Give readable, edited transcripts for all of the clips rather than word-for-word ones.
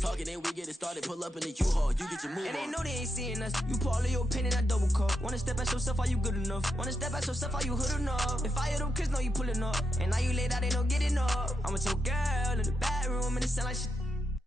Talking and we get it started, pull up in the U-Haul, you get your move on. And they know they ain't seeing us. You put all of your pen in that double cup. Wanna step at yourself, are you good enough? Wanna step at yourself, are you hood enough? If I hear them kids, know you pulling up. And now you laid out, they don't get enough. I'm with your girl in the bedroom and it sound like shit.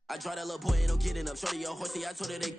I tried that little boy, ain't no getting up. Shorty, your horsey, I told her they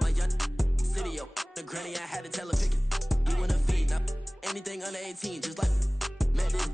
my young city, yo. The granny, I had to tell her pick it. You in a feed, now anything under 18, just like met this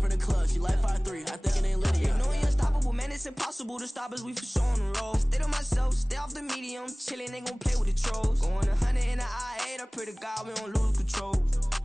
from the club. She like 5'3", I think it ain't Lydia. You know we unstoppable, man, it's impossible to stop us, we for sure on the road. Stay to myself, stay off the media, I'm chillin', they gon' play with the trolls. Going 100 in the I-8, I pray to God we don't lose control.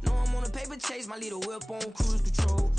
Know I'm on a paper chase, my leader whip on cruise control.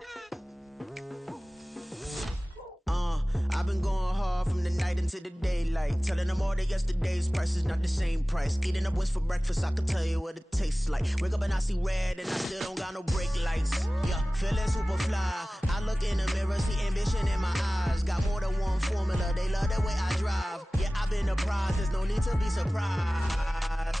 I've been going hard from the night into the daylight, telling them all that yesterday's price is not the same price. Eating up wings for breakfast, I can tell you what it tastes like. Wake up and I see red and I still don't got no brake lights. Yeah, feeling super fly. I look in the mirror, see ambition in my eyes. Got more than one formula, they love the way I drive. Yeah, I've been the prize, there's no need to be surprised.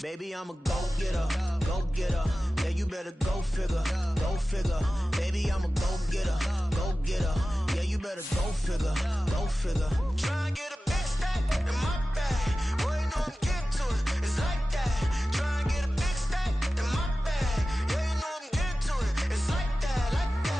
Baby, I'm a go-getter, go-getter. Yeah, you better go figure, go figure. Baby, I'm a go-getter, go-getter. Yeah, you better go figure, go figure. Try and get a big stack in my bag. Boy, you know I'm getting to it, it's like that. Try and get a big stack in my bag. Yeah, you know I'm getting to it, it's like that, like that.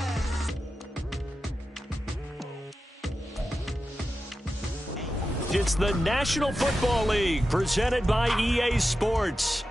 It's the National Football League presented by EA Sports.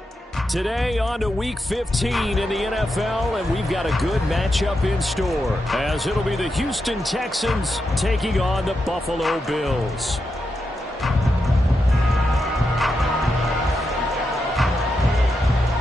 Today on to Week 15 in the NFL, and we've got a good matchup in store, as it'll be the Houston Texans taking on the Buffalo Bills.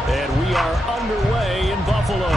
And we are underway in Buffalo.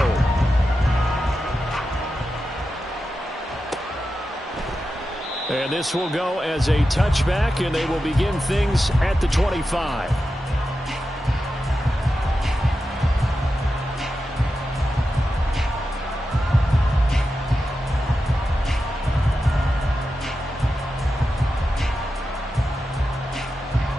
And this will go as a touchback, and they will begin things at the 25.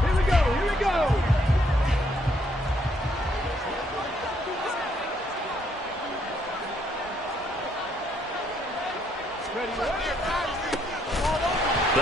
Here we go.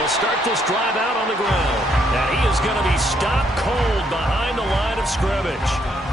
They'll start this drive out on the ground. And he is going to be stopped cold behind the line of scrimmage.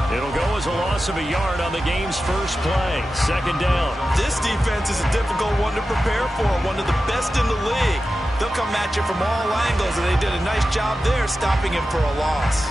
It'll go as a loss of a yard on the game's first play. Second down. This defense is a difficult one to prepare for, one of the best in the league. They'll come at you from all angles, and they did a nice job there stopping him for a loss.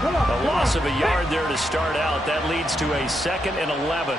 A loss of a yard there to start out. That leads to a 2nd and 11.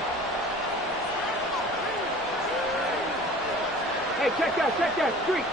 Hey, check that. Street.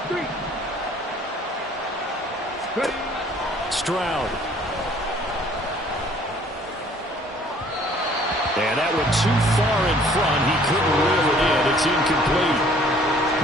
Ready. Stroud. And that went too far in front. He couldn't reel it in. It's incomplete.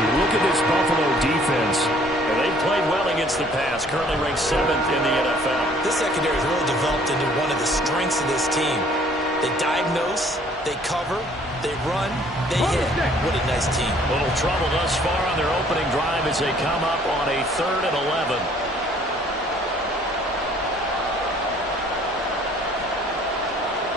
You look at this Buffalo defense, and they've played well against the pass, currently ranked 7th in the NFL. This secondary has really developed into one of the strengths of this team. They diagnose, they cover, they run, they hit. What a nice team. Little trouble thus far on their opening drive as they come up on a 3rd and 11.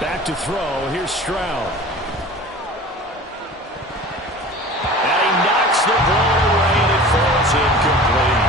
Back to throw. Here's Stroud. And he knocks the ball away, and it falls incomplete.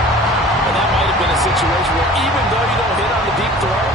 And that might have been a situation where even though you don't hit on the deep throw,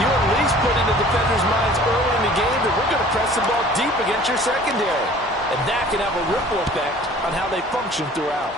you at least put in the defenders' minds early in the game that we're going to press the ball deep against your secondary. And that can have a ripple effect on how they function throughout.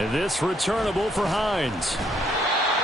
And this returnable for Hines.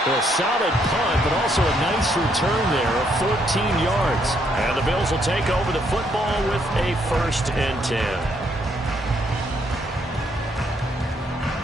A solid punt, but also a nice return there of 14 yards. And the Bills will take over the football with a 1st and 10.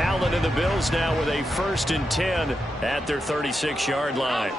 Allen and the Bills now with a 1st and 10 at their 36-yard line.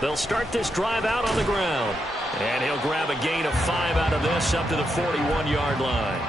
They'll start this drive out on the ground. And he'll grab a gain of 5 out of this up to the 41-yard line.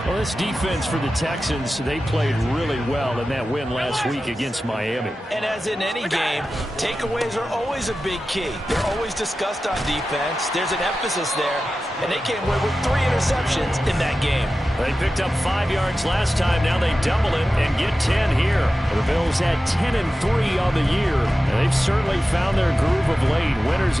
Well, this defense for the Texans, they played really well in that win last week against Miami. And as in any game, takeaways are always a big key. They're always discussed on defense. There's an emphasis there. And they came away with 3 interceptions in that game. They picked up 5 yards last time. Now they double it and get 10 here. The Bills had 10 and 3 on the year. And they've certainly found their groove of late. Winners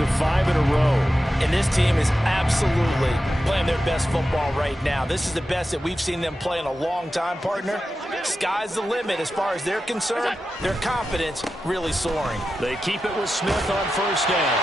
of 5 in a row. And this team is absolutely playing their best football right now. This is the best that we've seen them play in a long time, partner. Sky's the limit as far as they're concerned. Their confidence really soaring. They keep it with Smith on 1st down.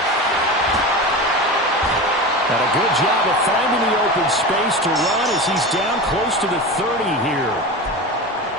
And a good job of finding the open space to run as he's down close to the 30 here.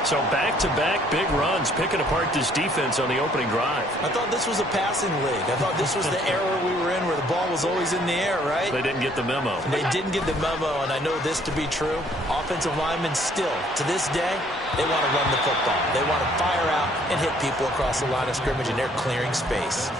So back-to-back big runs, picking apart this defense on the opening drive. I thought this was a passing league. I thought this was the era we were in where the ball was always in the air, right? They didn't get the memo. They didn't get the memo, and I know this to be true. Offensive linemen still, to this day, they want to run the football. They want to fire out and hit people across the line of scrimmage, and they're clearing space.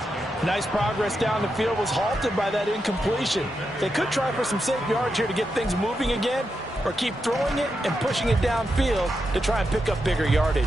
Nice progress down the field was halted by that incompletion. They could try for some safe yards here to get things moving again, or keep throwing it and pushing it downfield to try and pick up bigger yardage.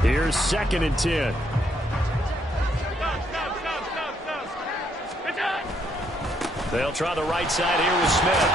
Here's 2nd and 10. They'll try the right side here with Smith.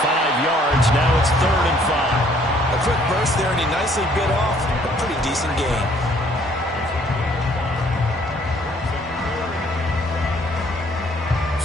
5 yards. Now it's 3rd and 5. A quick burst there, and he nicely bit off a pretty decent gain.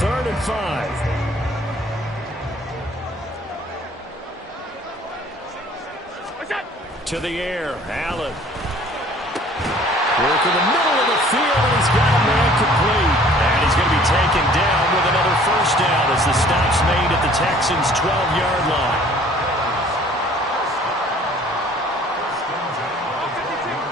Third and 5. To the air, Allen. Work in the middle of the field, and he's got a man complete. And he's going to be taken down with another 1st down as the stop's made at the Texans' 12-yard line.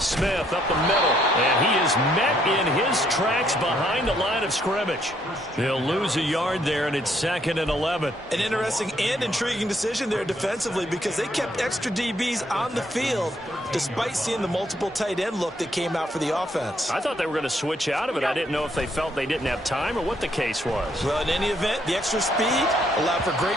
Smith up the middle, and he is met in his tracks behind the line of scrimmage. They'll lose a yard there, and it's 2nd and 11. An interesting and intriguing decision there defensively because they kept extra DBs on the field despite seeing the multiple tight end look that came out for the offense. I thought they were going to switch out of it. I didn't know if they felt they didn't have time or what the case was. Well, in any event, the extra speed allowed for great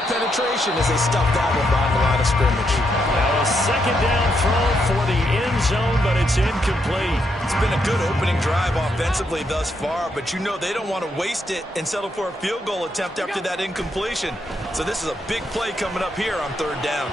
penetration as they stuffed that one behind the line of scrimmage. Now a 2nd down throw for the end zone, but it's incomplete. It's been a good opening drive offensively thus far, but you know they don't want to waste it and settle for a field goal attempt after that incompletion. So this is a big play coming up here on 3rd down.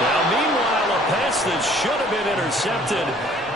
Now, meanwhile, a pass that should have been intercepted,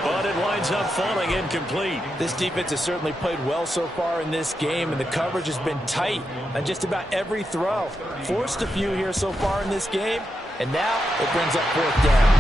but it winds up falling incomplete. This defense has certainly played well so far in this game, and the coverage has been tight on just about every throw. Forced a few here so far in this game, and now it brings up 4th down.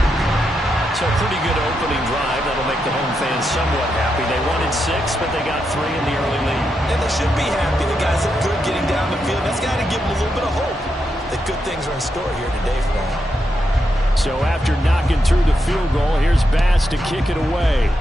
So a pretty good opening drive. That'll make the home fans somewhat happy. They wanted 6, but they got 3 in the early lead. And they should be happy. The guys look good getting down the field. That's got to give them a little bit of hope that good things are in store here today for them. So after knocking through the field goal, here's Bass to kick it away.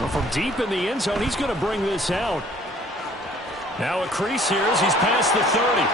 Well, from deep in the end zone, he's going to bring this out. Now a crease here as he's past the 30.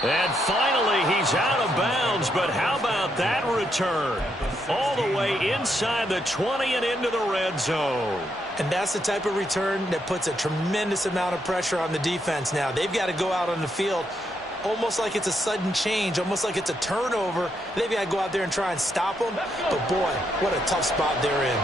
And finally, he's out of bounds, but how about that return? All the way inside the 20 and into the red zone. And that's the type of return that puts a tremendous amount of pressure on the defense now. They've got to go out on the field almost like it's a sudden change, almost like it's a turnover. They've got to go out there and try and stop them. But, boy, what a tough spot they're in.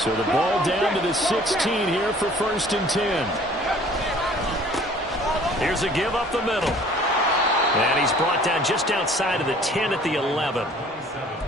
So the ball down to the 16 here for 1st and 10. Here's a give up the middle. And he's brought down just outside of the 10 at the 11.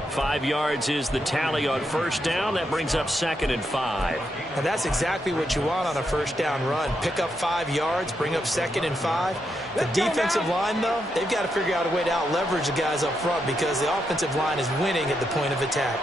5 yards is the tally on 1st down. That brings up 2nd and 5. And that's exactly what you want on a 1st down run. Pick up 5 yards, bring up 2nd and 5. The defensive line, though, they've got to figure out a way to out-leverage the guys up front because the offensive line is winning at the point of attack.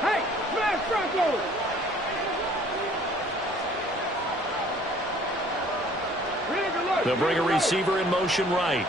Hey, smash Broncos! They'll bring a receiver in motion right.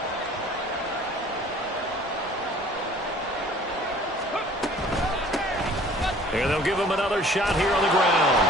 And they'll give him another shot here on the ground.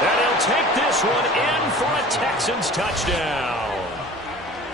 And he'll take this one in for a Texans touchdown.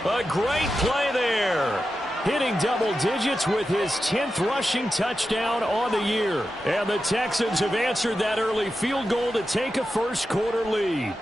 A great play there. Hitting double digits with his 10th rushing touchdown on the year. And the Texans have answered that early field goal to take a 1st quarter lead.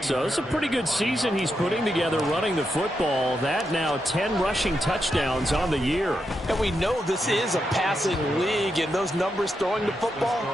So it's a pretty good season he's putting together running the football. That now 10 rushing touchdowns on the year. And we know this is a passing league, and those numbers throwing the football,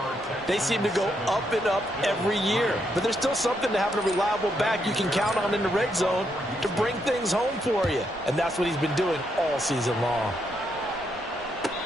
they seem to go up and up every year. But there's still something to having a reliable back you can count on in the red zone to bring things home for you. And that's what he's been doing all season long.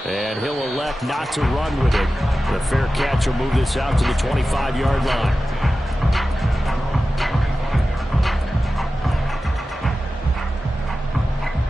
And he'll elect not to run with it. The fair catch will move this out to the 25-yard line.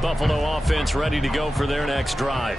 Buffalo offense ready to go for their next drive.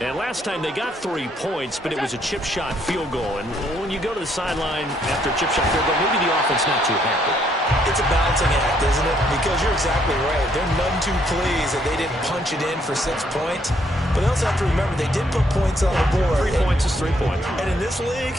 And last time they got 3 points, but it was a chip shot field goal. And when you go to the sideline after a chip shot field goal, maybe the offense not too happy. It's a balancing act, isn't it? Because you're exactly right. They're none too pleased that they didn't punch it in for 6 points. But they also have to remember they did put points on the board. 3 points is 3 points. And in this league,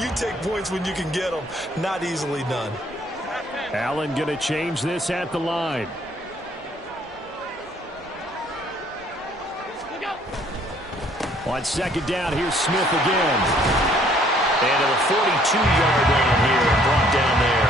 you take points when you can get them. Not easily done. Allen going to change this at the line. On 2nd down, here's Smith again. And to the 42-yard line here and brought down there.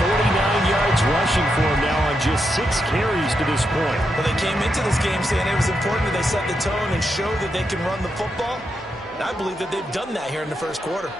49 yards rushing for him now on just 6 carries to this point. Well, they came into this game saying it was important that they set the tone and show that they can run the football. And I believe that they've done that here in the 1st quarter.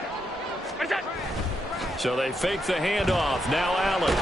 So they fake the handoff. Now Allen.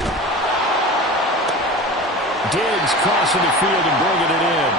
Diggs crossing the field and bringing it in.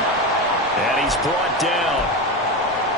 And he's brought down.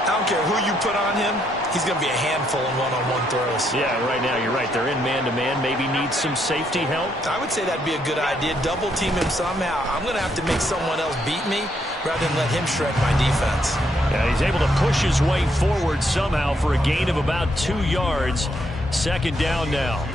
I don't care who you put on him. He's going to be a handful in one-on-one throws. Yeah, right now you're right. They're in man-to-man. Maybe need some safety help. I would say that'd be a good idea. Double team him somehow. I'm going to have to make someone else beat me rather than let him shred my defense. Yeah, he's able to push his way forward somehow for a gain of about 2 yards. 2nd down now.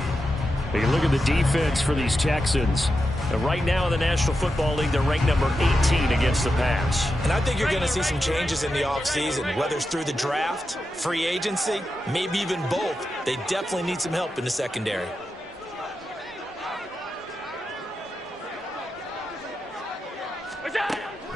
You look at the defense for these Texans. Right now in the National Football League, they're ranked number 18 against the pass. And I think you're going to see some changes in the offseason, whether it's through the draft, free agency, maybe even both. They definitely need some help in the secondary.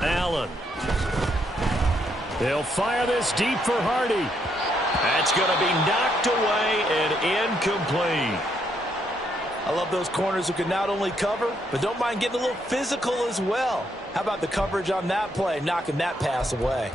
Allen. They'll fire this deep for Hardy. That's going to be knocked away and incomplete. I love those corners who can not only cover, but don't mind getting a little physical as well. How about the coverage on that play, knocking that pass away?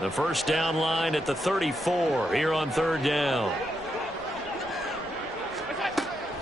The first down line at the 34 here on third down.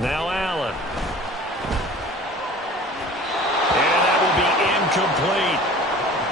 Now Allen. And that will be incomplete.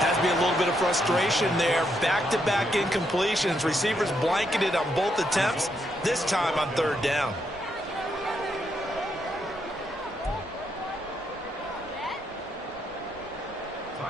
Has to be a little bit of frustration there. Back-to-back incompletions. Receivers blanketed on both attempts, this time on third down.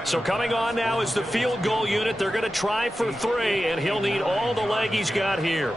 So coming on now is the field goal unit. They're going to try for 3, and he'll need all the leg he's got here.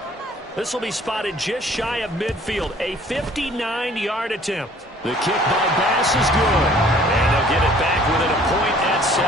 This will be spotted just shy of midfield, a 59-yard attempt. The kick by Bass is good, and they'll get it back within a point at 7-6.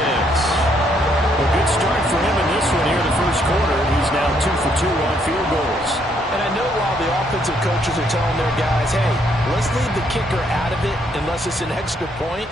A good start for him in this one here in the first quarter. He's now 2 for 2 on field goals. And I know while the offensive coaches are telling their guys, hey, let's leave the kicker out of it unless it's an extra point,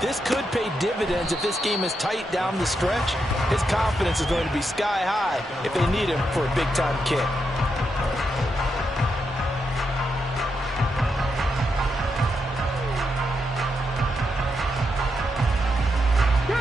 this could pay dividends if this game is tight down the stretch. His confidence is going to be sky high if they need him for a big-time kick.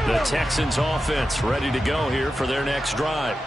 The Texans offense ready to go here for their next drive.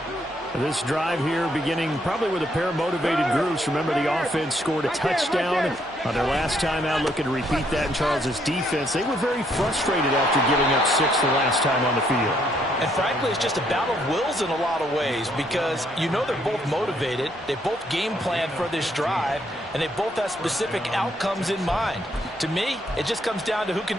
This drive here beginning probably with a pair of motivated groups. Remember, the offense scored a touchdown on their last time out, looking to repeat that in Charles's defense. They were very frustrated after giving up 6 the last time on the field. And frankly, it's just a battle of wills in a lot of ways because you know they're both motivated. They both game planned for this drive, and they both have specific outcomes in mind. To me, it just comes down to who can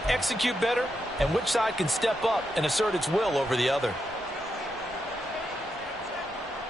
execute better and which side can step up and assert its will over the other.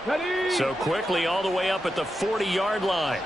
Ready? So quickly all the way up at the 40-yard line.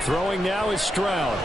Throwing now is Stroud.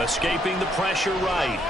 Escaping the pressure right.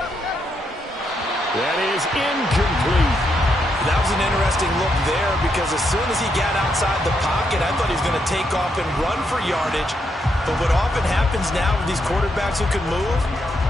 That is incomplete. That was an interesting look there because as soon as he got outside the pocket, I thought he was going to take off and run for yardage. But what often happens now with these quarterbacks who can move,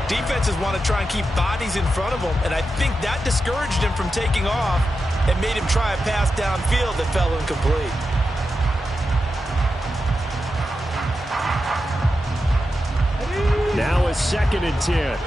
defenses want to try and keep bodies in front of them, and I think that discouraged him from taking off and made him try a pass downfield that fell incomplete. Now is 2nd and 10.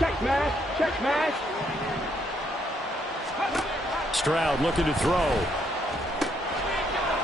Check match, check match. Stroud looking to throw.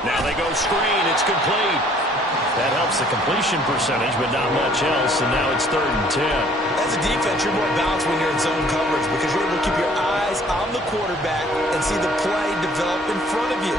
Now they go screen. It's complete. That helps the completion percentage, but not much else, and now it's 3rd and 10. As a defense, you're more balanced when you're in zone coverage because you're able to keep your eyes on the quarterback and see the play develop in front of you.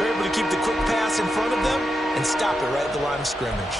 You're able to keep the quick pass in front of them and stop it right at the line of scrimmage.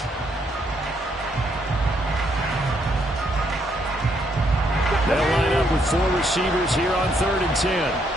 They'll line up with 4 receivers here on 3rd and 10.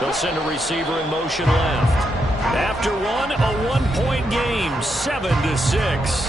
They'll send a receiver in motion left. After one, a 1-point game, 7-6.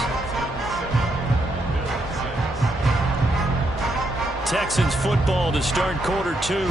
Texans football to start quarter 2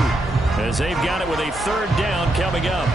as they've got it with a 3rd down coming up.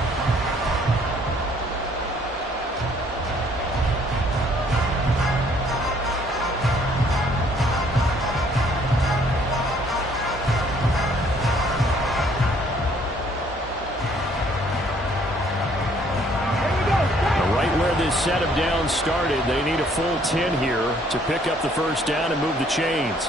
Set of downs started. They need a full 10 here to pick up the first down and move the chains.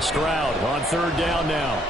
Stroud on 3rd down now.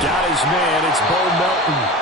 Got his man. It's Bo Melton.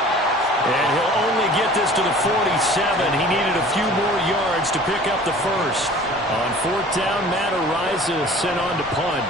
And he'll only get this to the 47. He needed a few more yards to pick up the first. On 4th down, Matt Ariza sent on to punt.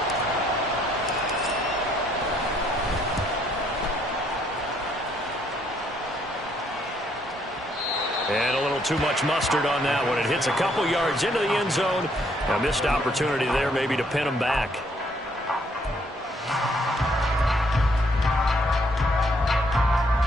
And a little too much mustard on that one. It hits a couple yards into the end zone. A missed opportunity there maybe to pin him back.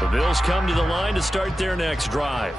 The Bills come to the line to start their next drive.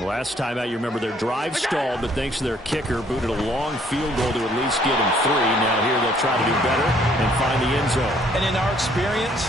Last time out, you remember their drive stalled, but thanks to their kicker, booted a long field goal to at least get them 3. Now here they'll try to do better and find the end zone. And in our experience,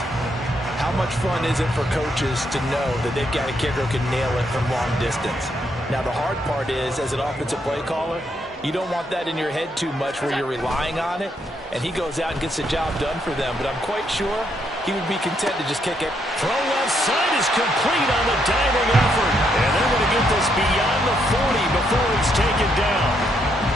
how much fun is it for coaches to know that they've got a kicker who can nail it from long distance? Now the hard part is, as an offensive play caller, you don't want that in your head too much where you're relying on it, and he goes out and gets the job done for them. But I'm quite sure he would be content to just kick it. Throw left side is complete on the diving effort. And they're going to get this beyond the 40 before he's taken down.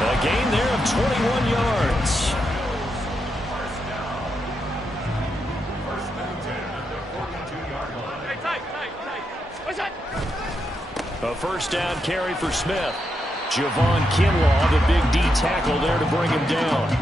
A gain there of 21 yards. A first down carry for Smith. Javon Kinlaw, the big D tackle there to bring him down.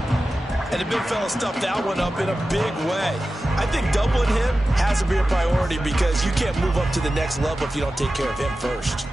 And the big fella stuffed that one up in a big way. I think doubling him has to be a priority because you can't move up to the next level if you don't take care of him first.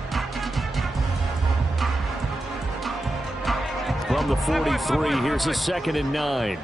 From the 43, here's a 2nd and 9.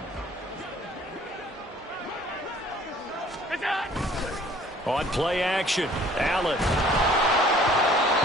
On play action, Allen.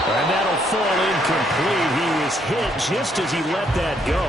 And that'll fall incomplete. He was hit just as he let that go.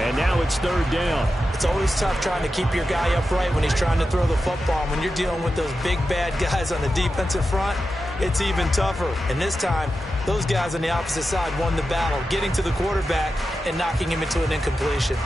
And now it's 3rd down. It's always tough trying to keep your guy upright when he's trying to throw the football. When you're dealing with those big, bad guys on the defensive front, it's even tougher. And this time, those guys on the opposite side won the battle, getting to the quarterback and knocking him into an incompletion.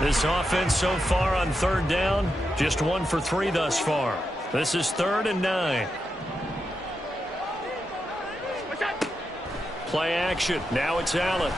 This offense so far on 3rd down, just 1 for 3 thus far. This is 3rd and 9. Play action. Now it's Allen.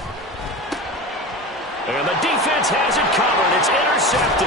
And the defense has it covered. It's intercepted.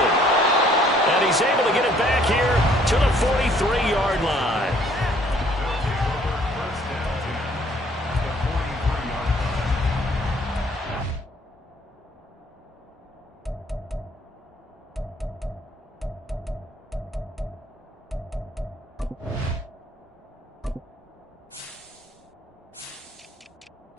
And he's able to get it back here to the 43-yard line.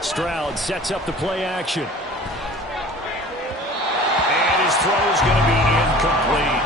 Stroud sets up the play action. And his throw is going to be incomplete.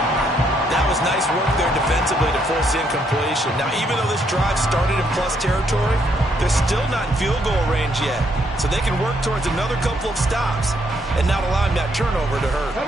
That was nice work there defensively to force incompletion. Now, even though this drive started in plus territory, they're still not in field goal range yet. So they can work towards another couple of stops and not allowing that turnover to hurt.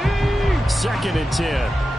2nd and 10.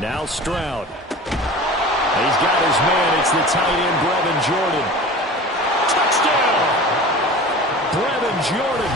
Now Stroud. He's got his man. It's the tight end, Brevin Jordan. Touchdown! Brevin Jordan,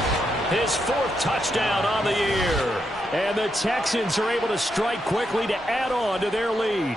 his 4th touchdown on the year. And the Texans are able to strike quickly to add on to their lead.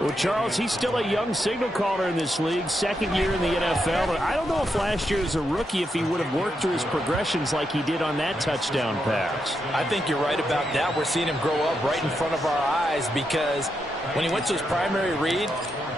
Well, Charles, he's still a young signal caller in this league, 2nd year in the NFL. I don't know if last year as a rookie if he would have worked through his progressions like he did on that touchdown pass. I think you're right about that. We're seeing him grow up right in front of our eyes because when he went to his primary read,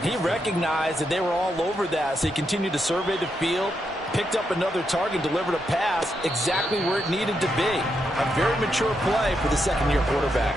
he recognized that they were all over that, so he continued to survey the field, picked up another target, delivered a pass exactly where it needed to be. A very mature play for the 2nd-year quarterback.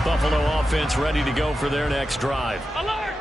Buffalo offense ready to go for their next drive.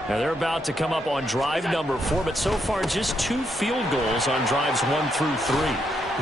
Now they're about to come up on drive number 4, but so far just 2 field goals on drives 1 through 3.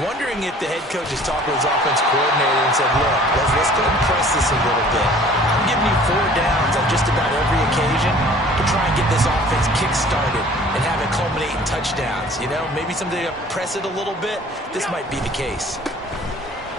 Wondering if the head coach has talked with his offense coordinator and said, look, let's go ahead and press this a little bit. I'm giving you 4 downs on just about every occasion to try and get this offense kick-started and have it culminate in touchdowns. You know, maybe something to press it a little bit. This might be the case.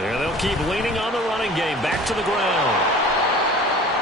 And they'll keep leaning on the running game. Back to the ground.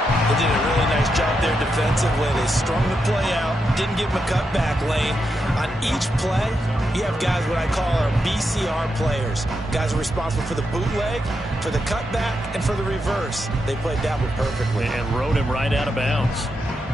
They did a really nice job there defensively. They strung the play out, didn't give him a cutback lane. On each play, you have guys what I call our BCR players. Guys are responsible for the bootleg, for the cutback, and for the reverse. They played that one perfectly. And rode him right out of bounds.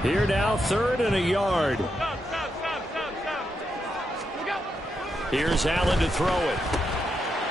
Here now, 3rd and a yard. Here's Allen to throw it.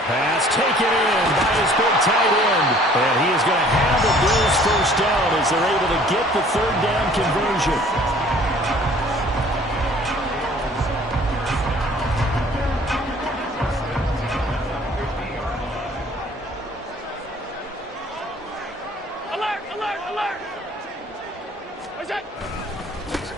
Pass taken in by his big tight end. And he is going to have the Bills first down as they're able to get the 3rd down conversion.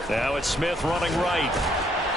Now it's Smith running right.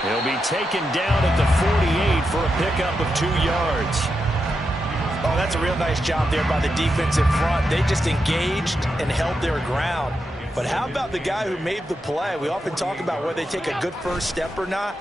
He'll be taken down at the 48 for a pickup of 2 yards. Oh, that's a real nice job there by the defense in front. They just engaged and held their ground. But how about the guy who made the play? We often talk about whether they take a good first step or not.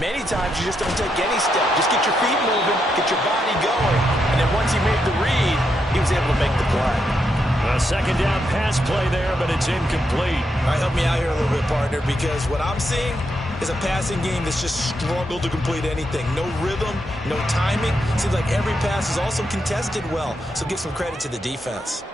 Many times you just don't take any step. Just get your feet moving, get your body going. And then once he made the read, he was able to make the play. A 2nd down pass play there, but it's incomplete. All right, help me out here a little bit, partner, because what I'm seeing is a passing game that's just struggled to complete anything. No rhythm, no timing. Seems like every pass is also contested well, so give some credit to the defense.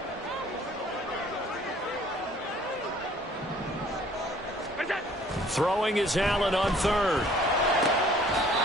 Throwing is Allen on 3rd.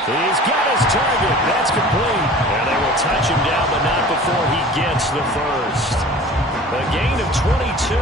He's got his target. That's complete. And they will touch him down, but not before he gets the first. A gain of 22.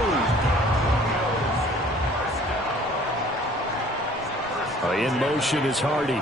In motion is Hardy.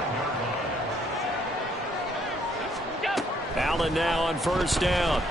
Allen now on 1st down.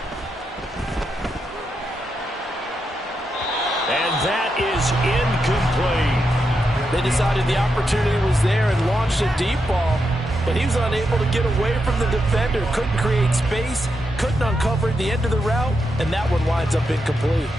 And that is incomplete. They decided the opportunity was there and launched a deep ball, but he was unable to get away from the defender. Couldn't create space, couldn't uncover the end of the route, and that one winds up incomplete.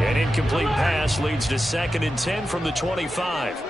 An incomplete pass leads to 2nd and 10 from the 25.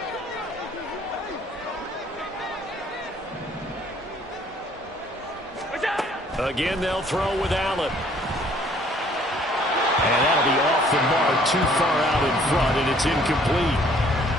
Again, they'll throw with Allen. And that'll be off the mark, too far out in front, and it's incomplete.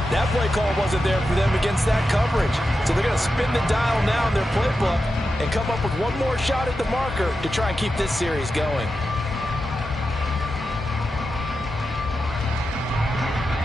That play call wasn't there for them against that coverage. So they're going to spin the dial now in their playbook and come up with one more shot at the marker to try and keep this series going.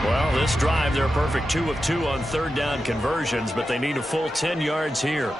Well, this drive, they're a perfect 2 of 2 on 3rd down conversions, but they need a full 10 yards here.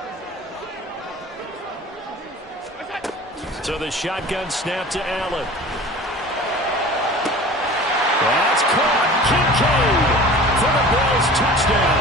So the shotgun snap to Allen. That's caught. Kincaid for the Bills touchdown.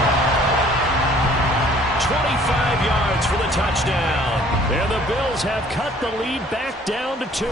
25 yards for the touchdown. And the Bills have cut the lead back down to 2.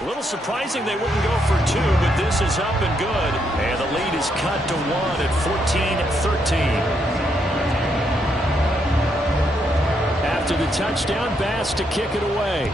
A little surprising they wouldn't go for 2, but this is up and good. And the lead is cut to 1 at 14-13. After the touchdown, Bass to kick it away.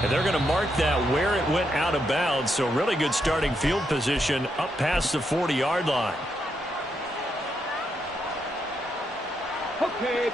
And they're going to mark that where it went out of bounds, so really good starting field position up past the 40-yard line.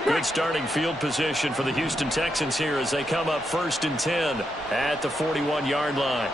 Good starting field position for the Houston Texans here as they come up 1st and 10 at the 41-yard line.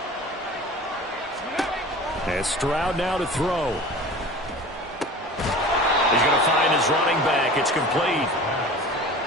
And Stroud now to throw. He's going to find his running back. It's complete.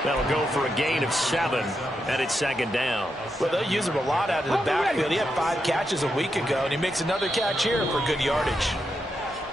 That'll go for a gain of 7, and it's 2nd down. Well, they'll use him a lot out of the backfield. He had 5 catches a week ago, and he makes another catch here for good yardage.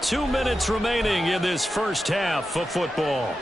2 minutes remaining in this first half of football.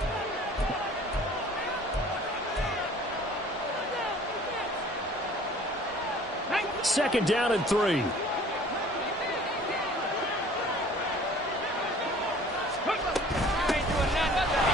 Second down and 3.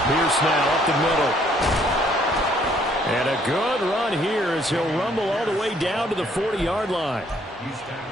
Pierce now up the middle. And a good run here as he'll rumble all the way down to the 40-yard line.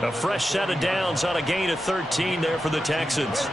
A fresh set of downs on a gain of 13 there for the Texans.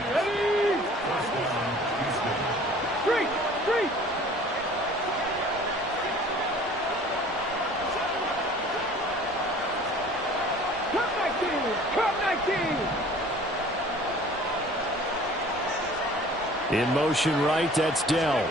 In motion right, that's Dell.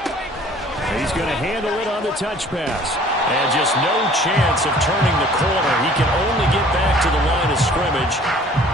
He's going to handle it on the touch pass. And just no chance of turning the corner. He can only get back to the line of scrimmage.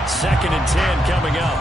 2nd and 10 coming up.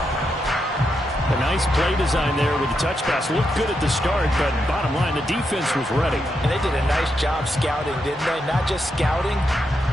A nice play design there with the touch pass. Looked good at the start, but bottom line, the defense was ready. And they did a nice job scouting, didn't they? Not just scouting,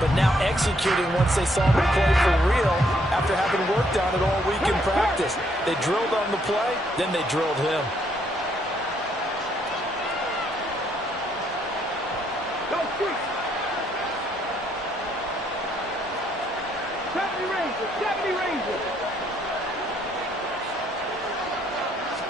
but now executing once they saw the play for real after having worked on it all week in practice. They drilled on the play, then they drilled him. Go, quick. 70 Rangers, 70 Rangers.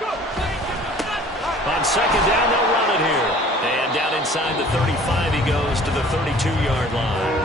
Go. On second down, they'll run it here. And down inside the 35, he goes to the 32-yard line.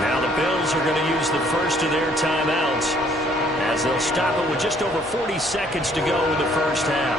Now the Bills are going to use the first of their timeouts as they'll stop it with just over 40 seconds to go in the first half.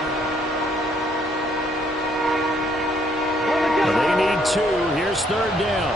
They need 2. Here's third down.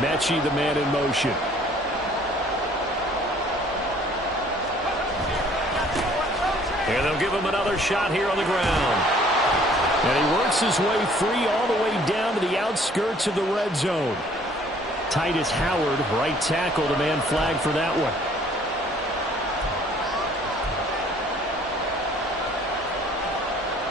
Mechie, the man in motion. And they'll give him another shot here on the ground. And he works his way free all the way down to the outskirts of the red zone. Titus Howard, right tackle, the man flagged for that one.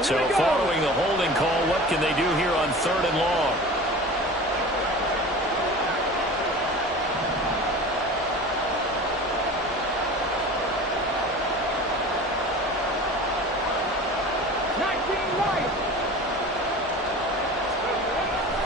So following the holding call, what can they do here on 3rd and long?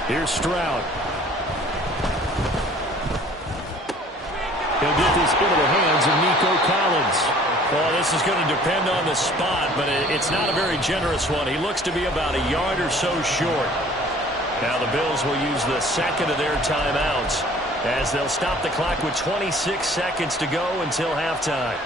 Here's Stroud. He'll get this into the hands of Nico Collins. Well, this is going to depend on the spot, but it's not a very generous one. He looks to be about a yard or so short. Now the Bills will use the second of their timeouts as they'll stop the clock with 26 seconds to go until halftime.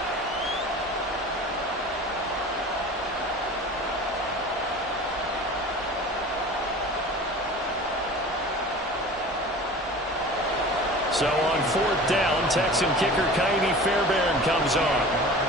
So on 4th down, Texan kicker Kaimi Fairbairn comes on.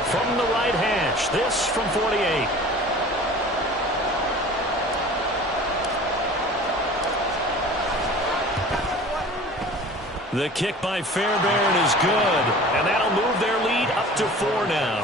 From the right hash, this from 48. The kick by Fairbairn is good, and that'll move their lead up to 4 now.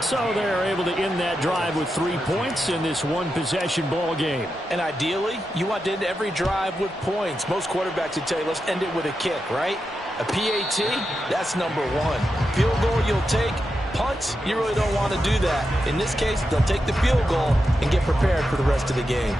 So they're able to end that drive with 3 points in this one-possession ball game. And ideally, you want to end every drive with points. Most quarterbacks would tell you, let's end it with a kick, right? A PAT, that's number 1. Field goal you'll take. Punts, you really don't want to do that. In this case, they'll take the field goal and get prepared for the rest of the game.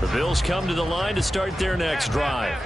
The Bills come to the line to start their next drive.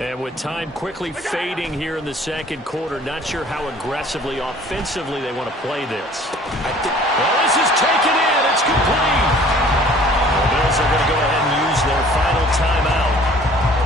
And with time quickly fading here in the second quarter, not sure how aggressively, offensively they want to play this. Well, this is taken in. It's complete. The Bills are going to go ahead and use their final timeout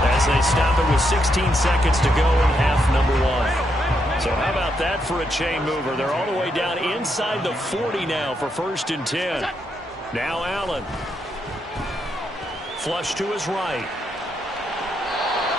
as they stop it with 16 seconds to go in half number 1. So how about that for a chain mover? They're all the way down inside the 40 now for 1st and 10. Now Allen. Flush to his right.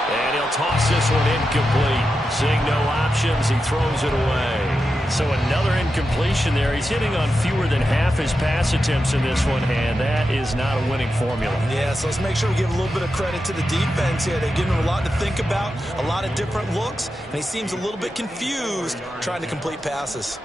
And he'll toss this one incomplete. Seeing no options, he throws it away. So another incompletion there. He's hitting on fewer than half his pass attempts in this one, and that is not a winning formula. Yeah, so let's make sure we give a little bit of credit to the defense here. They're giving him a lot to think about, a lot of different looks, and he seems a little bit confused trying to complete passes.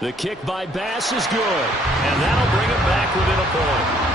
The kick by Bass is good, and that'll bring him back within a point.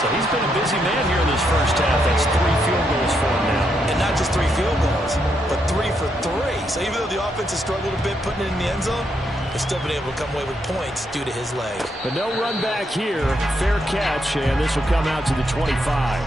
So he's been a busy man here in this first half. That's 3 field goals for him now. And not just 3 field goals, but 3 for 3. So even though the offense has struggled a bit putting it in the end zone, they've still been able to come away with points due to his leg. But no run back here. Fair catch, and this will come out to the 25.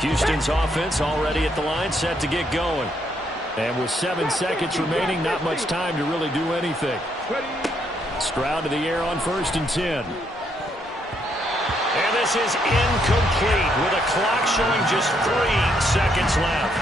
Houston's offense already at the line, set to get going. And with 7 seconds remaining, not much time to really do anything. Stroud to the air on 1st and 10. And this is incomplete with a clock showing just 3 seconds left.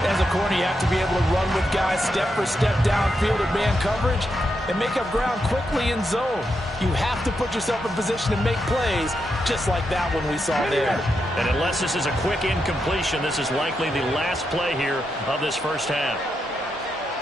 As a corner, you have to be able to run with guys step for step downfield in man coverage and make up ground quickly in zone. You have to put yourself in position to make plays, just like that one we saw there. And unless this is a quick incompletion, this is likely the last play here of this first half.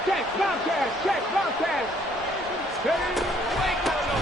Check, Bobcat.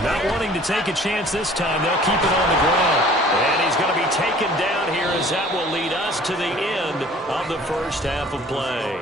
Not wanting to take a chance this time, they'll keep it on the ground. And he's going to be taken down here as that will lead us to the end of the first half of play.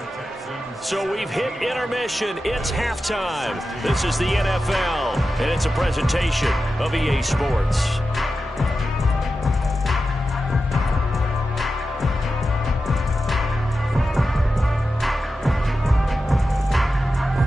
So we've hit intermission. It's halftime. This is the NFL, and it's a presentation of EA Sports.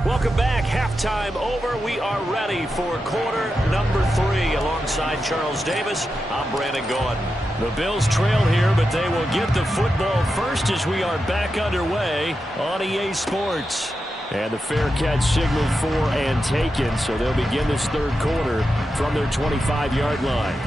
Welcome back. Halftime over. We are ready for quarter number 3. Alongside Charles Davis, I'm Brandon Gordon. The Bills trail here, but they will get the football first as we are back underway on EA Sports. And the fair catch signal for and taken, so they'll begin this third quarter from their 25-yard line.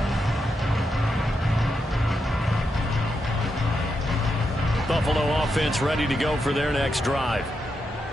Buffalo offense ready to go for their next drive.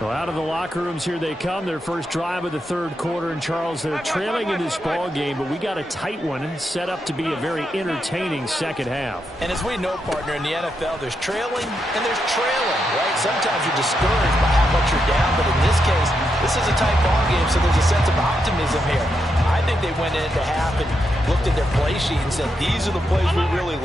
Well, out of the locker rooms here they come. Their first drive of the third quarter. And, Charles, they're trailing in this ball game, but we got a tight one set up to be a very entertaining second half. And as we know, partner, in the NFL, there's trailing and there's trailing, right? Sometimes you're discouraged by how much you're down, but in this case, this is a tight ball game, so there's a sense of optimism here. I think they went into half and looked at their play sheet and said, these are the plays we really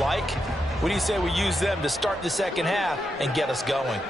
like. What do you say we use them to start the second half and get us going?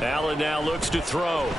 Allen now looks to throw. A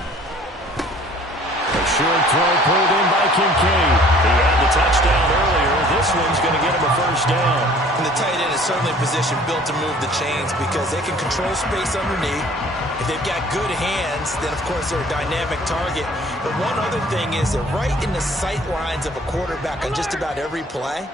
short throw pulled in by Kincaid. He had the touchdown earlier. This one's going to get him a first down. And the tight end is certainly a position built to move the chains because they can control space underneath. If they've got good hands, then, of course, they're a dynamic target. But one other thing is they're right in the sight lines of a quarterback on just about every play.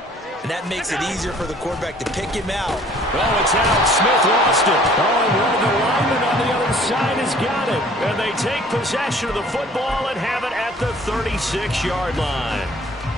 And that makes it easier for the quarterback to pick him out. Well, it's out. Smith lost it. Oh, and one of the linemen on the other side has got it. And they take possession of the football and have it at the 36-yard line.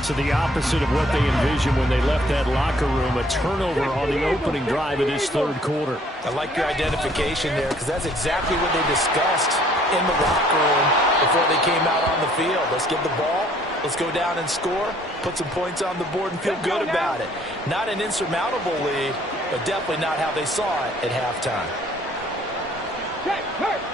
So the opposite of what they envisioned when they left that locker room, a turnover on the opening drive of this third quarter. I like your identification there because that's exactly what they discussed in the locker room before they came out on the field. Let's get the ball. Let's go down and score, put some points on the board, and feel good about it. Not an insurmountable lead, but definitely not how they saw it at halftime.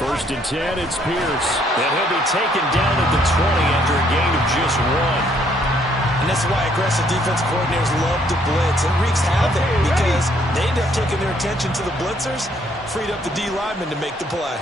First and 10, it's Pierce. And he'll be taken down at the 20 after a gain of just 1. And that's why aggressive defense coordinators love to blitz. It wreaks havoc because they end up taking their attention to the blitzers, freed up the D lineman to make the play.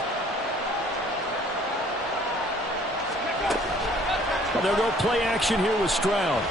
They'll go play action here with Stroud.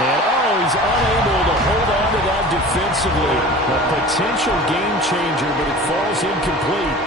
And, he's unable to hold on to that defensively. A potential game changer, but it falls incomplete.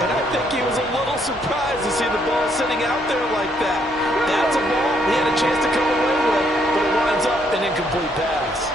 And I think he was a little surprised to see the ball sitting out there like that. That's a ball he had a chance to come away with, but it winds up an incomplete pass.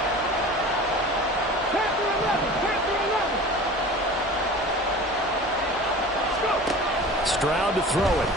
Stroud to throw it.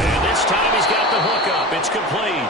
And this time he's got the hook up. It's complete.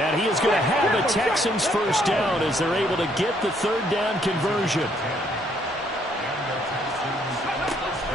And he is going to have the Texans first down as they're able to get the third down conversion.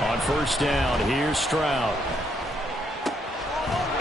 On first down, here's Stroud.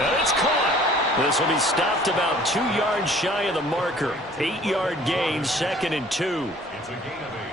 And it's caught. This will be stopped about 2 yards shy of the marker. 8-yard gain, 2nd and 2.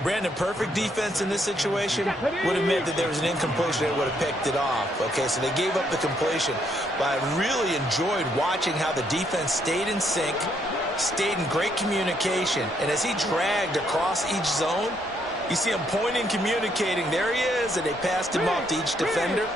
Brandon, perfect defense in this situation would have meant that there was an incompletion that would have picked it off. Okay, so they gave up the completion. But I really enjoyed watching how the defense stayed in sync, stayed in great communication. And as he dragged across each zone, you see him pointing, communicating. There he is, and they passed him off to each defender.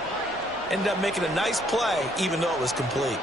Ended up making a nice play, even though it was complete.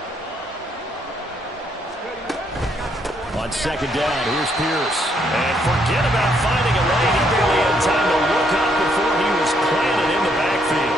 On second down, here's Pierce. And forget about finding a lane. He barely had time to look up before he was planted in the backfield.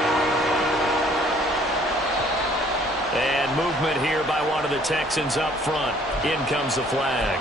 And movement here by one of the Texans up front. In comes the flag.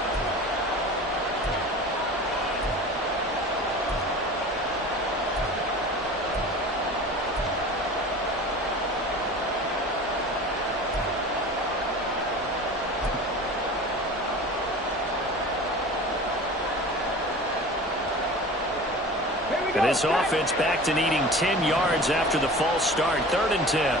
And this offense back to needing 10 yards after the false start. 3rd and 10.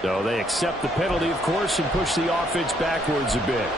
So they accept the penalty, of course, and push the offense backwards a bit.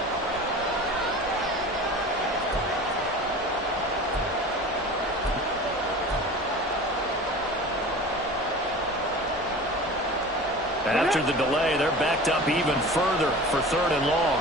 After the delay, they're backed up even further for 3rd and long.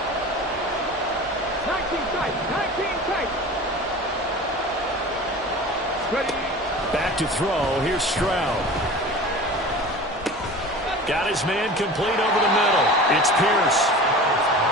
19 tight. Ready. Back to throw. Here's Stroud. Got his man complete over the middle. It's Pierce.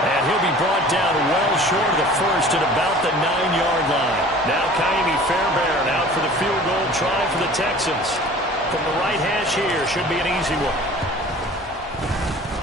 And he'll be brought down well short of the first at about the 9-yard line. Now Kaimi Fairbairn out for the field goal try for the Texans. From the right hash here, should be an easy one.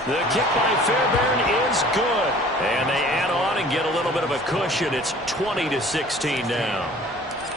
The kick by Fairbairn is good. And they add on and get a little bit of a cushion. It's 20-16 now.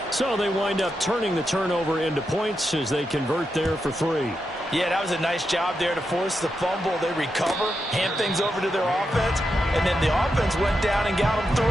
So they wind up turning the turnover into points as they convert there for 3. Yeah, that was a nice job there to force the fumble. They recover, hand things over to their offense, and then the offense went down and got them 3.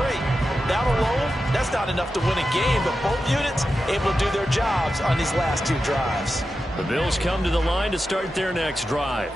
That alone, that's not enough to win a game, but both units able to do their jobs on these last 2 drives. The Bills come to the line to start their next drive.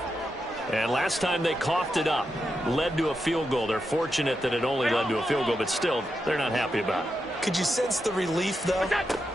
And last time they coughed it up, led to a field goal. They're fortunate that it only led to a field goal, but still, they're not happy about it. Could you sense the relief, though,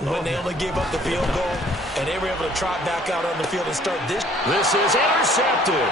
when they only gave up the field goal and they were able to trot back out on the field and start this? This is intercepted.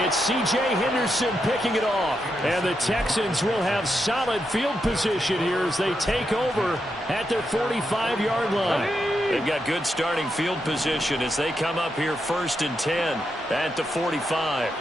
It's C.J. Henderson picking it off. And the Texans will have solid field position here as they take over at their 45-yard line. They've got good starting field position as they come up here 1st and 10 at the 45.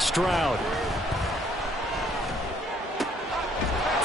Stroud.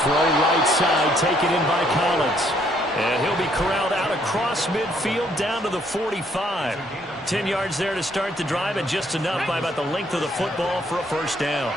Throw right side, taken in by Collins. And he'll be corralled out across midfield down to the 45. 10 yards there to start the drive, and just enough by about the length of the football for a first down.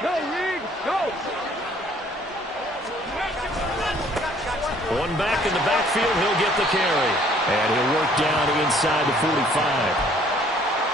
Go, Reed, go! One back in the backfield, he'll get the carry. And he'll work down inside the 45.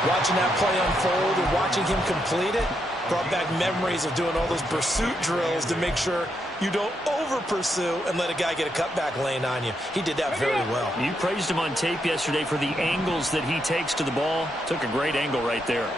Watching that play unfold and watching him complete it brought back memories of doing all those pursuit drills to make sure you don't over-pursue and let a guy get a cutback lane on you. He did that very well. You praised him on tape yesterday for the angles that he takes to the ball. Took a great angle right there.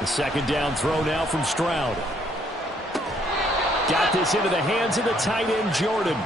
The second down throw now from Stroud. Got this into the hands of the tight end, Jordan.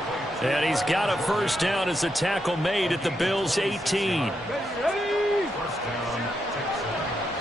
And he's got a first down as the tackle made at the Bills' 18. Ready?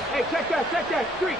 Hey, check that. Street.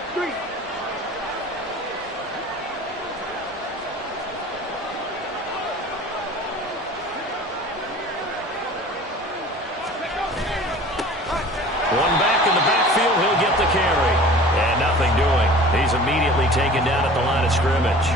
One back in the backfield, he'll get the carry. And nothing doing. He's immediately taken down at the line of scrimmage.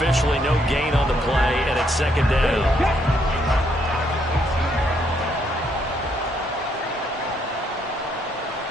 Officially no gain on the play, and it's second down.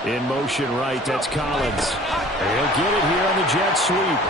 In motion right, that's Collins. He'll get it here on the jet sweep.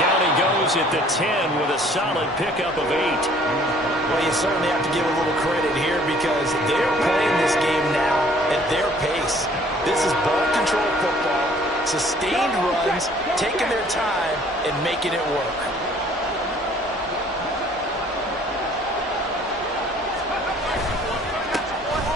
Down he goes at the 10 with a solid pickup of 8. Well, you certainly have to give a little credit here because they're playing this game now at their pace. This is ball control football, sustained runs, taking their time and making it work.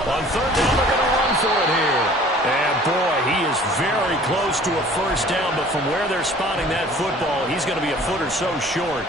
On third down, they're going to run for it here. And, boy, he is very close to a first down, but from where they're spotting that football, he's going to be a foot or so short.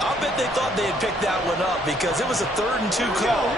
I'll bet they thought they had picked that one up because it was a 3rd and 2 call,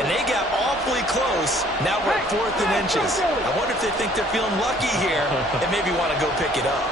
and they got awfully close. Now we're at 4th and inches. I wonder if they think they're feeling lucky here and maybe want to go pick it up.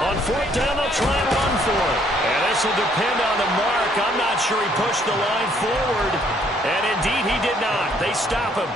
On fourth down, they'll try and run for it. And this will depend on the mark. I'm not sure he pushed the line forward. And indeed he did not. They stop him.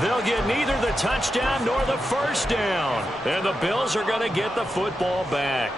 They'll get neither the touchdown nor the first down. And the Bills are going to get the football back.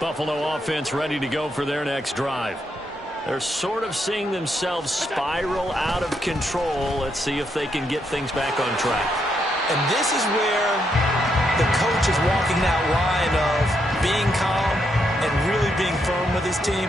Buffalo offense ready to go for their next drive. They're sort of seeing themselves spiral out of control. Let's see if they can get things back on track. And this is where the coach is walking that line of being calm and really being firm with his team.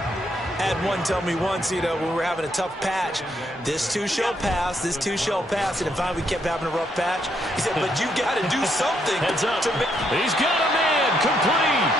Had one tell me once, when we were having a tough patch, this too shall pass, this too shall pass, and finally we kept having a rough patch. He said, but you got to do something. Heads up. He's got a man, complete.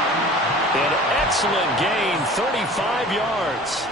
An excellent gain, 35 yards.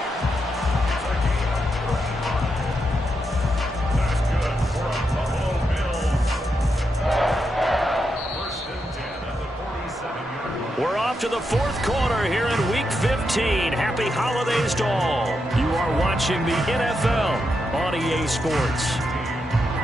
We're off to the fourth quarter here in Week 15. Happy holidays to all. You are watching the NFL on EA Sports.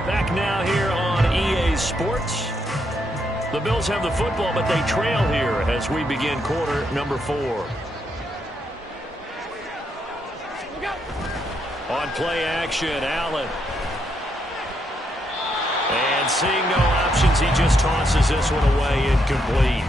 Back now here on EA Sports. The Bills have the football, but they trail here as we begin quarter number 4. On play action, Allen. And seeing no options, he just tosses this one away, incomplete.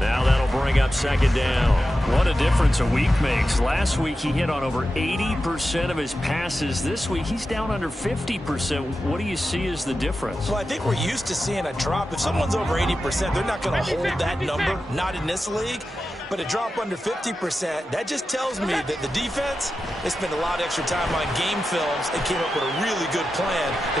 Now that'll bring up second down. What a difference a week makes. Last week he hit on over 80% of his passes. This week he's down under 50%. What do you see as the difference? Well, I think we're used to seeing a drop. If someone's over 80%, they're not going to hold that number. Not in this league. But a drop under 50%, that just tells me that the defense, they spent a lot of extra time on game films and came up with a really good plan to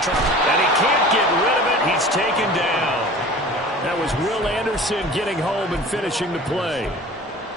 try. And he can't get rid of it. He's taken down. That was Will Anderson getting home and finishing the play.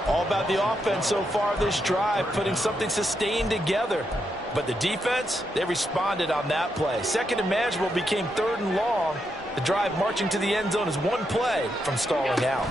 All about the offense so far this drive, putting something sustained together. But the defense, they responded on that play. Second and manageable became third and long. The drive marching to the end zone is one play from stalling out.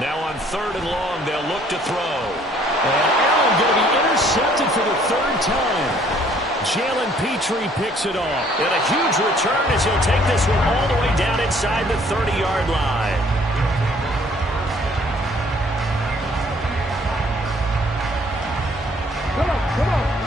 Now on third and long, they'll look to throw. And Allen going to be intercepted for the third time. Jalen Petrie picks it off. And a huge return as he'll take this one all the way down inside the 30-yard line. Come on.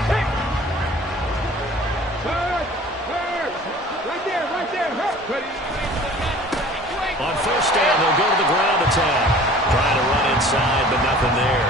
Hey! Hurt! Right there. Hurt! On first down, they'll go to the ground attack. Trying to run inside, but nothing there.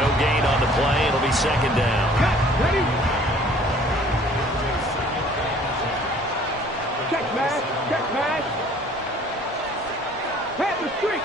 No gain on the play. It'll be second down. Ready? Check match. Pat the street.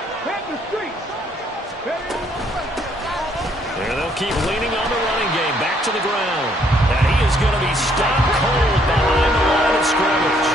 And they'll keep leaning on the running game. Back to the ground. And he is going to be stopped cold behind the line of scrimmage.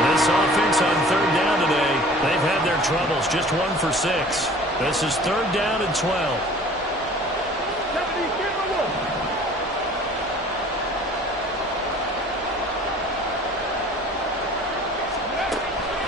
This offense on third down today, they've had their troubles. Just 1 for 6. This is third down and 12.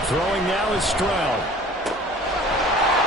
Throwing now is Stroud.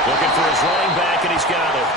Looking for his running back, and he's got it.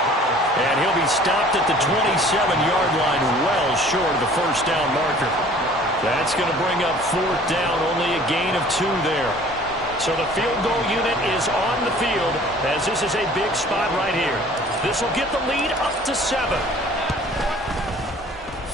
And he'll be stopped at the 27-yard line, well short of the first down marker. That's going to bring up fourth down, only a gain of 2 there. So the field goal unit is on the field, as this is a big spot right here. This will get the lead up to 7.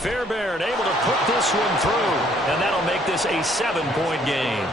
Fairbairn able to put this one through, and that'll make this a 7-point game.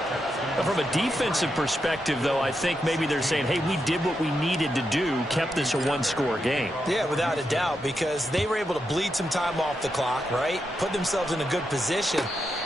From a defensive perspective, though, I think maybe they're saying, hey, we did what we needed to do, kept this a 1-score game. Yeah, without a doubt, because they were able to bleed some time off the clock, right? Put themselves in a good position,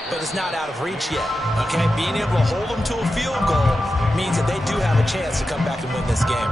but it's not out of reach yet, okay? Being able to hold them to a field goal means that they do have a chance to come back and win this game.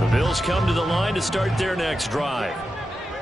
The Bills come to the line to start their next drive.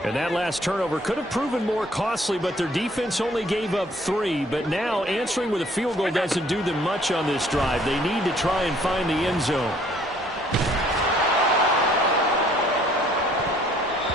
And that last turnover could have proven more costly, but their defense only gave up 3. But now answering with a field goal doesn't do them much on this drive. They need to try and find the end zone.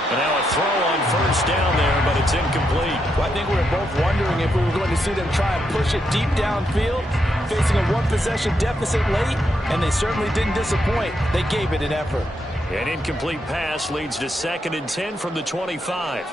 And now a throw on first down there, but it's incomplete. Well, I think we were both wondering if we were going to see them try and push it deep downfield, facing a one-possession deficit late, and they certainly didn't disappoint. They gave it an effort. An incomplete pass leads to 2nd and 10 from the 25.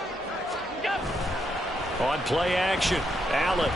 On play action, Allen.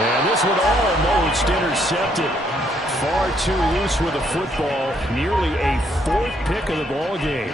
And this one almost intercepted. far too loose with the football. Nearly a fourth pick of the ball game.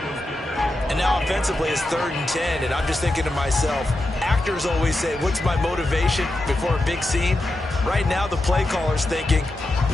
And now offensively it's 3rd and 10, and I'm just thinking to myself, actors always say, what's my motivation before a big scene? Right now the play caller's thinking,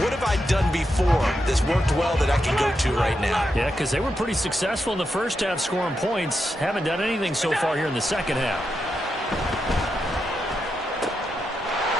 what have I done before that's worked well that I can go to right now? Yeah, because they were pretty successful in the first half scoring points. Haven't done anything so far here in the second half.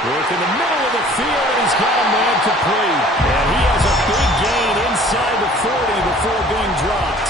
Work in the middle of the field, and he's got a man complete. And he has a big gain inside the 40 before being dropped.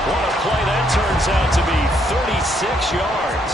What a play that turns out to be, 36 yards.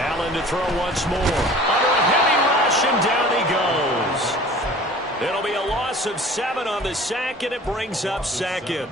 Allen to throw once more. Under a heavy rush, and down he goes. It'll be a loss of 7 on the sack, and it brings up 2nd.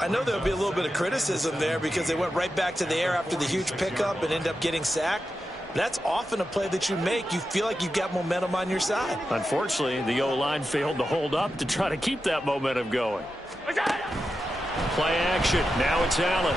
I know there'll be a little bit of criticism there because they went right back to the air after the huge pickup and end up getting sacked. That's often a play that you make. You feel like you've got momentum on your side. Unfortunately, the O-line failed to hold up to try to keep that momentum going. Play action. Now it's Allen.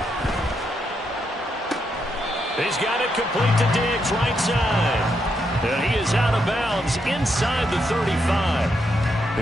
He's got it complete to Diggs, right side. And he is out of bounds inside the 35.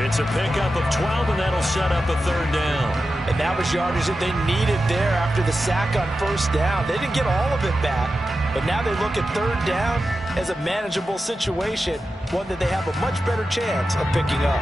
It's a pickup of 12, and that'll set up a 3rd down. And that was yardage that they needed there after the sack on 1st down. They didn't get all of it back, but now they look at 3rd down as a manageable situation, one that they have a much better chance of picking up.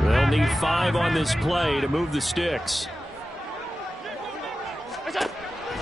They'll need 5 on this play to move the sticks.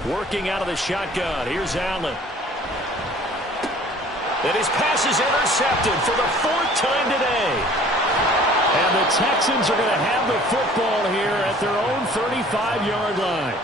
Working out of the shotgun. Here's Allen. And his pass is intercepted for the 4th time today. And the Texans are going to have the football here at their own 35-yard line.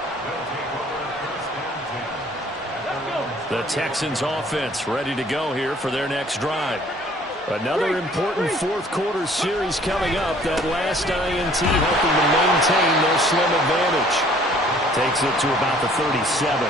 The Texans offense ready to go here for their next drive. Another important 4th quarter series coming up. That last INT helping to maintain their slim advantage. Takes it to about the 37.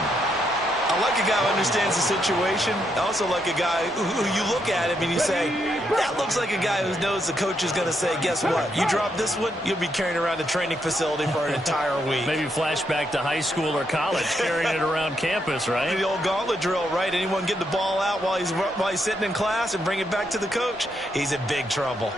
I like a guy who understands the situation. I also like a guy who you look at him and you say, that looks like a guy who knows the coach is going to say, guess what? You drop this one, you'll be carrying around the training facility for an entire week. Maybe flashback to high school or college, carrying it around campus, right? The old gauntlet drill, right? Anyone get the ball out while he's sitting in class and bring it back to the coach, he's in big trouble.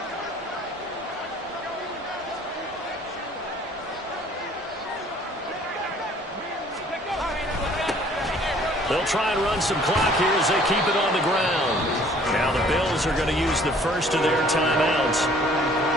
They'll try and run some clock here as they keep it on the ground. Now the Bills are going to use the first of their timeouts.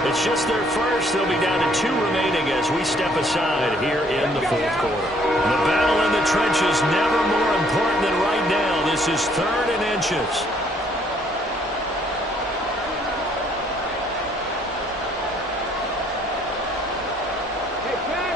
It's just their first. They'll be down to 2 remaining as we step aside here in the 4th quarter. The battle in the trenches never more important than right now. This is 3rd and inches.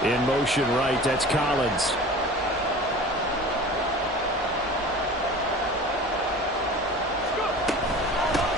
In motion right, that's Collins.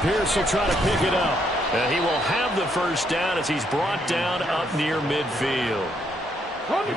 Pierce will try to pick it up. And he will have the 1st down as he's brought down up near midfield.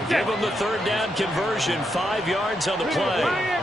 Give him the 3rd down conversion. 5 yards on the play.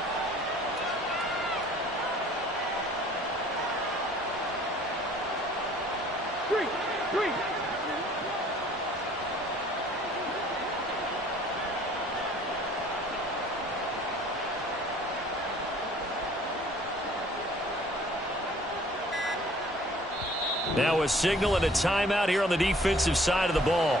Now a signal and a timeout here on the defensive side of the ball.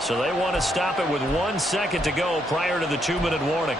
So they want to stop it with 1 second to go prior to the 2-minute warning.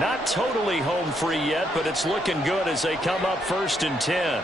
Not totally home free yet, but it's looking good as they come up 1st and 10.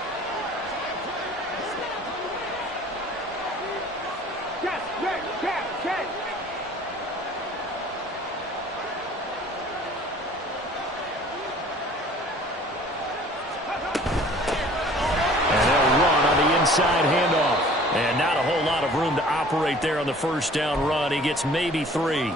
Inside handoff. And not a whole lot of room to operate there on the 1st down run. He gets maybe 3.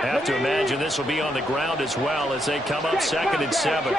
Have to imagine this will be on the ground as well as they come up 2nd and 7.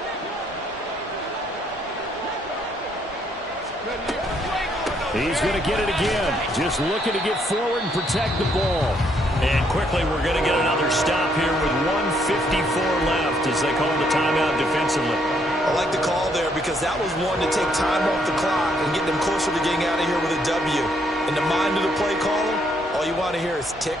He's going to get it again. Just looking to get forward and protect the ball. And quickly, we're going to get another stop here with 1:54 left as they call the timeout defensively. I like the call there because that was one to take time off the clock and get them closer to getting out of here with a W. In the mind of the play caller, all you want to hear is tick,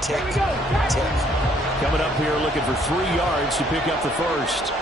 tick, tick. Coming up here looking for 3 yards to pick up the first.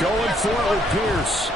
Going for it with Pierce.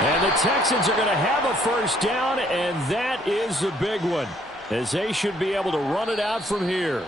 And the Texans are going to have a first down, and that is a big one, as they should be able to run it out from here.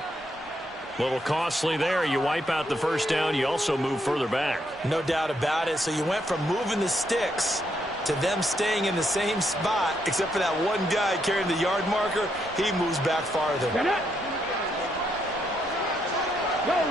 A little costly there. You wipe out the first down. You also move further back. No doubt about it. So you went from moving the sticks to them staying in the same spot, except for that one guy carrying the yard marker. He moves back farther. Go,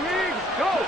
Reed, go!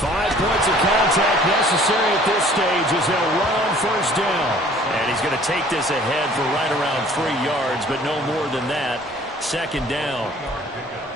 5 points of contact necessary at this stage as they'll run on first down. And he's going to take this ahead for right around 3 yards, but no more than that. Second down.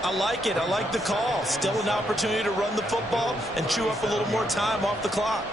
I like it. I like the call. Still an opportunity to run the football and chew up a little more time off the clock.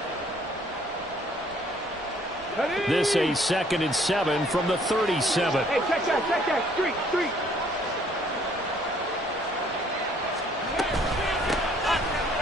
This a 2nd and 7 from the 37. Hey, check that. Street.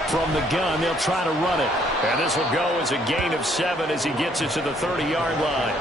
From the gun, they'll try to run it. And this will go as a gain of 7 as he gets it to the 30-yard line.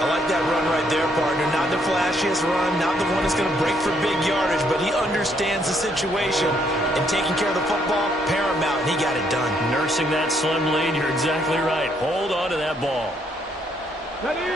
I like that run right there, partner. Not the flashiest run, not the one that's going to break for big yardage, but he understands the situation. And taking care of the football, paramount, and he got it done. Nursing that slim lead, you're exactly right. Hold on to that ball.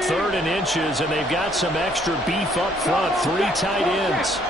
3rd and inches, and they've got some extra beef up front. 3 tight ends.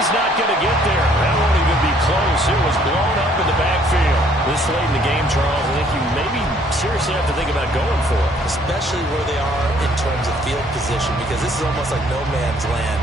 He's not going to get there. That won't even be close. It was blown up in the backfield. This late in the game, Charles, I think you maybe seriously have to think about going for it. Especially where they are in terms of field position, because this is almost like no man's land.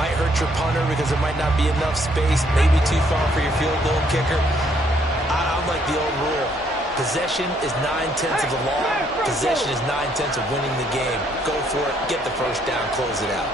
Might hurt your punter because there might not be enough space, maybe too far for your field goal kicker. I'm like the old rule. Possession is 9/10 of the law. Possession is 9/10 of winning the game. Go for it. Get the first down. Close it out.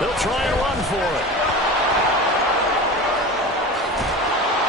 They'll try and run for it.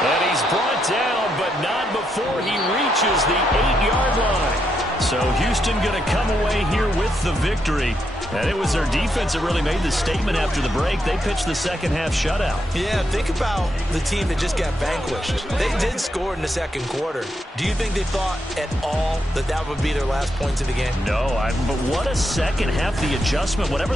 And he's brought down, but not before he reaches the 8-yard line. So Houston going to come away here with the victory. And it was their defense that really made the statement after the break. They pitched the second-half shutout. Yeah, think about the team that just got vanquished. They did score in the second quarter. Do you think they thought at all that that would be their last points of the game? No, but what a second half, the adjustment, whatever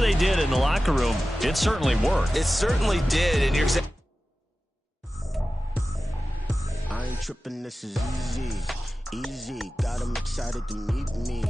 they did in the locker room, it certainly worked. It certainly did, and you're saying I ain't tripping, this is easy, got them excited to meet me,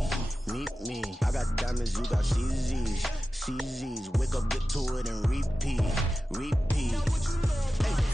I got diamonds, you got CZs, wake up, get to it, and repeat, hey,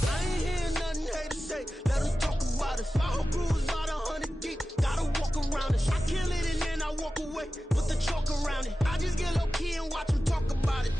I ain't hearing nothing hate to say, let them talk about us, my whole crew is about 100 deep, gotta walk around it, I kill it and then I walk away, put the chalk around it, I just get low key and watch them talk about it,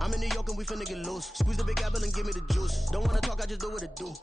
I'm in New York and we finna get loose, squeeze the big apple and give me the juice, don't wanna talk, I just do what it do.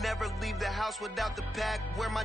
Never leave the house without the pack. Where my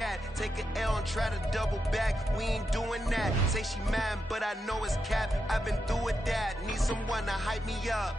at? Take an L and try to double back. We ain't doing that. Say she mad, but I know it's cap. I've been through with that. Need someone to hype me up.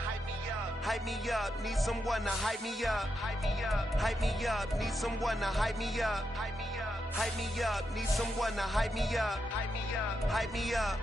Hype me up. Need someone to hype me up. Hype me up. Need someone to hype me up. Hype me up. Need someone to hype me up. Hype me up.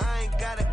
I ain't got it,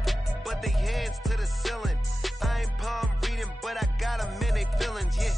but they hands to the ceiling. I ain't palm reading, but I got them in they feelings, yeah.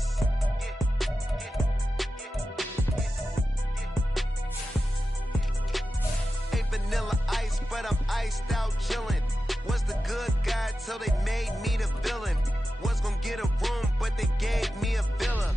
Ain't vanilla ice, but I'm iced out chillin'. Was the good guy till they made me the villain. Was gonna get a room, but they gave me a villa.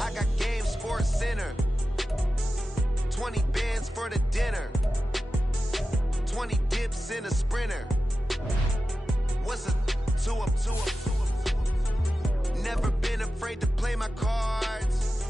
I got game Sports Center. 20 bands for the dinner. 20 dips in a sprinter. What's a two up? Never been afraid to play my cards.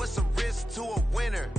What's a risk to a winner?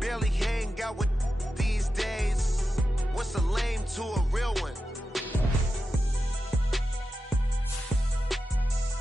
Barely hang out with these days. What's a lame to a real one?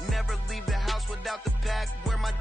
Never leave the house without the pack. Where my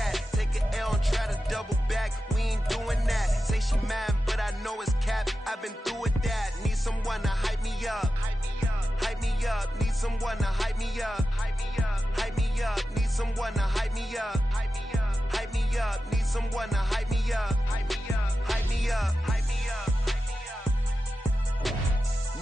at? Take an L and try to double back. We ain't doing that. Say she mad, but I know it's cap. I've been through with that. Need someone to hype me up. Hype me up. Need someone to hype me up. Hype me up. Need someone to hype me up. Hype me up. Need someone to hype me up. Hype me up.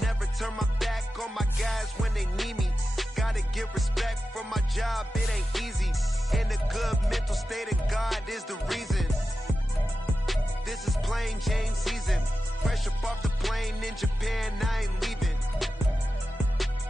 Never turn my back on my guys when they need me. Gotta give respect for my job, it ain't easy. In a good mental state, and God is the reason. This is plain Jane season. Fresh up off the plane in Japan, I ain't leaving.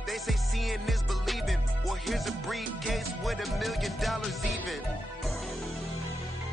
They say seeing is believing. Well, here's a briefcase with $1 million even.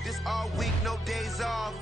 This all week, no days off.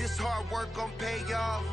This hard work gon' pay off.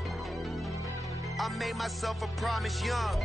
I made myself a promise young.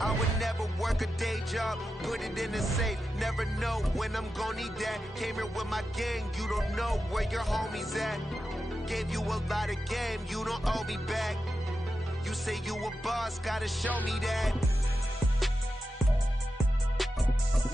I would never work a day job, put it in a safe. Never know when I'm gonna need that. Came here with my gang, you don't know where your homies at. Gave you a lot of game, you don't owe me back. You say you a boss, gotta show me that.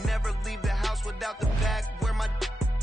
Never leave the house without the pack. Where my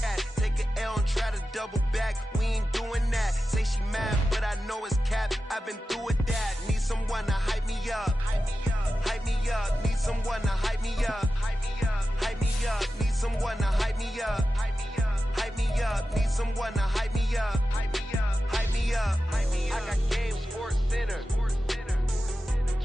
at? Take an L and try to double back. We ain't doing that. Say she mad, but I know it's cap. I've been through with that. Need someone to hype me up. Hype me up. Need someone to hype me up. Hype me up. Need someone to hype me up. Hype me up. Need someone to hype me up. Hype me up. I got game, Sports Center.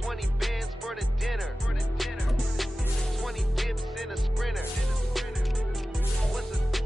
20 bands for the dinner. 20 dips in a sprinter. What's a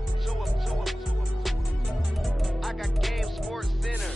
I got game, Sports Center.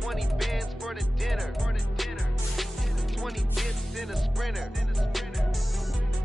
20 bands for the dinner. 20 dips in a sprinter.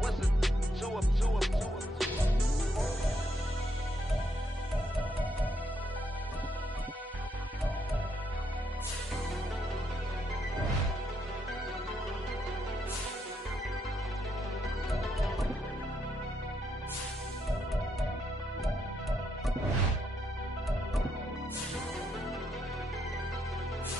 What's a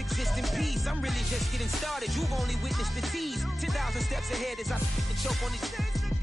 exist in peace. I'm really just getting started. You've only witnessed the tease. 10,000 steps ahead as I spit and choke on these.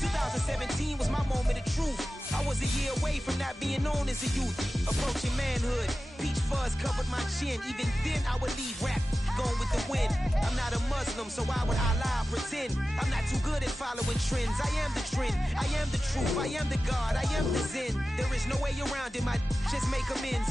2017 was my moment of truth. I was a year away from not being known as a youth. Approaching manhood. Peach fuzz covered my chin. Even then I would leave rap going with the wind. I'm not a Muslim, so why would I lie or pretend? I'm not too good at following trends. I am the trend. I am the truth. I am the God. I am the Zen. There is no way around it. My just make amends.